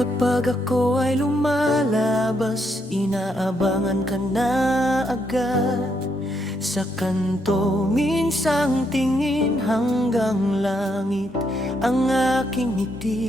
Kapag ako ay lumalabas, inaabangan ka na agad. Sa kanto, minsang tingin hanggang langit ang aking ngiti.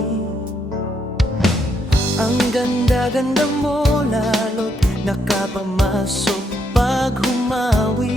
Ang ganda-ganda mo lalo't nakapamasok pag humawi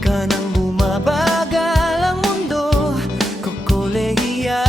ka nang bumabagal ang mundo, kokolehiyal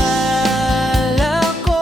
ako.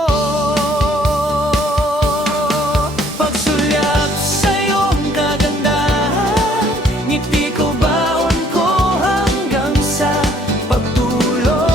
Pagsulyap sa iyong kagandahan, ngiti ko baon ko hanggang sa pagtulog.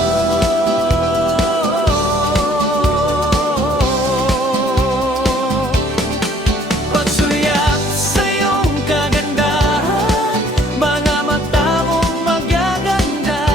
Pagsulyap sa iyong kagandahan, mga mata mong magaganda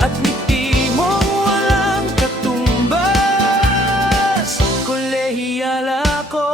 at ngiti mong walang katumbas, kolehiyal ako.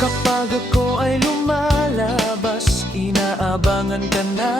Kapag ako ay lumalabas, inaabangan ka na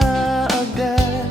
agad.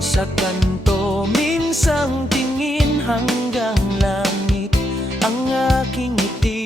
Sa kanto, minsang tingin hanggang langit ang aking ngiti.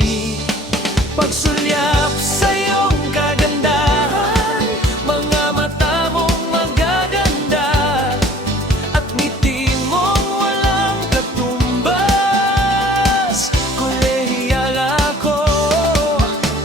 Pagsulyap sa iyong kagandahan, mga mata mong magaganda at ngiti mong walang katumbas, kolehiyal ako.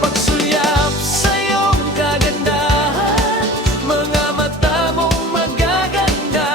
Pagsulyap sa iyong kagandahan, mga mata mong magaganda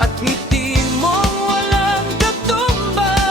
at ngiti mong walang katumbas,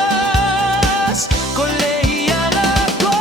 kolehiyal ako.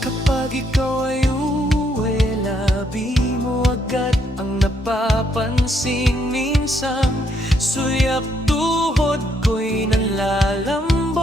Kapag ikaw ay uwi, labi mo agad ang napapansin. Minsan, sulyap tuhod ko'y nalalambot.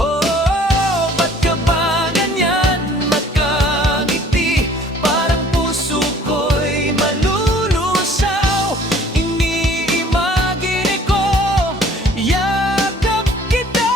Oh, ba't ka ba ganyan magkangiti? Parang puso ko'y malulusaw. Iniimagine ko, yakap kita.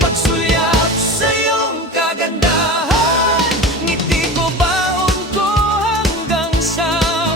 Pagsulyap sa iyong kagandahan, ngiti ko baon ko hanggang sa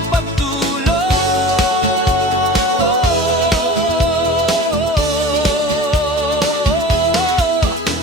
pagtulog.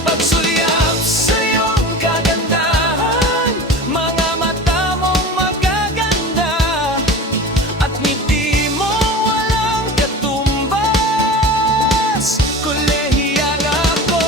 Pagsulyap sa iyong kagandahan, mga mata mong magaganda at ngiti mong walang katumbas, kolehiyal ako.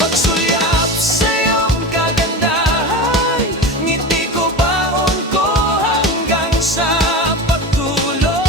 Pagsulyap sa iyong kagandahan, ngiti ko baon ko hanggang sa pagtulog.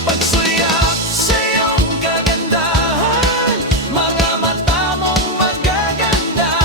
Pagsulyap sa iyong kagandahan, mga mata mong magaganda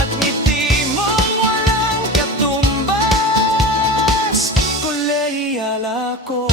at ngiti mong walang katumbas, kolehiyal ako.